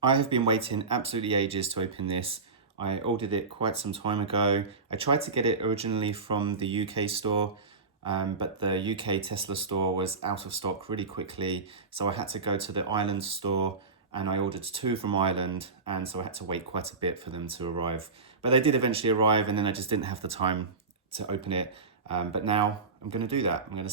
I have been waiting absolutely ages to open this. I ordered it quite some time ago. I tried to get it originally from the UK store, but the UK Tesla store was out of stock really quickly. So I had to go to the Ireland store and I ordered two from Ireland. And so I had to wait quite a bit for them to arrive. But they did eventually arrive and then I just didn't have the time to open it. But now I'm going to do that. I'm going to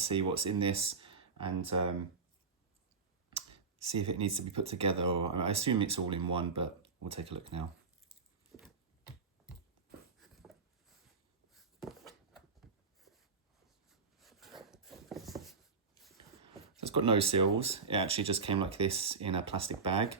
see what's in this and see if it needs to be put together, or I assume it's all in one, but we'll take a look now. So it's got no seals. It actually just came like this in a plastic bag,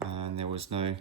and there was no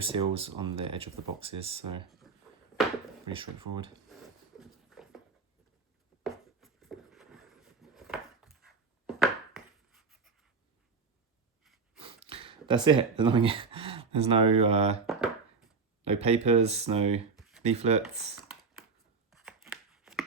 seals on the edge of the boxes, so pretty straightforward. That's it. There's no papers, no leaflets.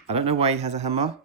I don't know why he has a hammer,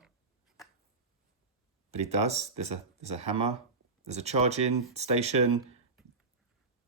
but he does. There's a hammer. There's a charging station,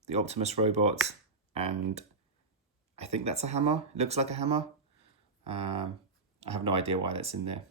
the Optimus robot, and I think that's a hammer. It looks like a hammer. I have no idea why that's in there.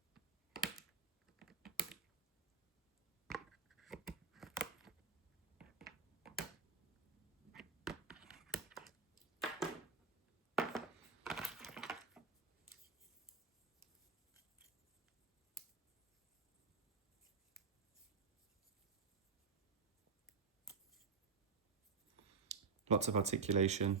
Lots of articulation.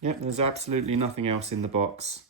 Yep, there's absolutely nothing else in the box.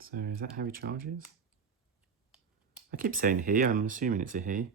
So is that how he charges? I keep saying he, I'm assuming it's a he.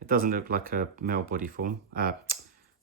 It doesn't look like a male body form,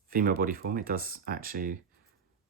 female body form. It does actually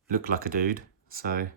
look like a dude, so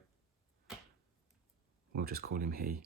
we'll just call him he.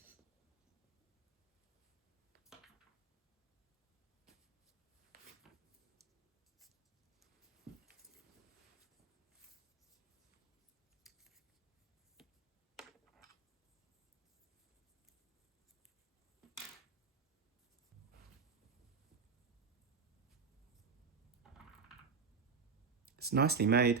It's nicely made.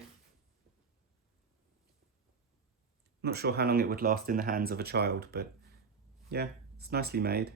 Not sure how long it would last in the hands of a child, but yeah, it's nicely made.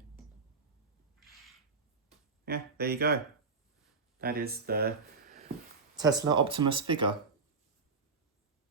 Yeah, there you go. That is the Tesla Optimus figure.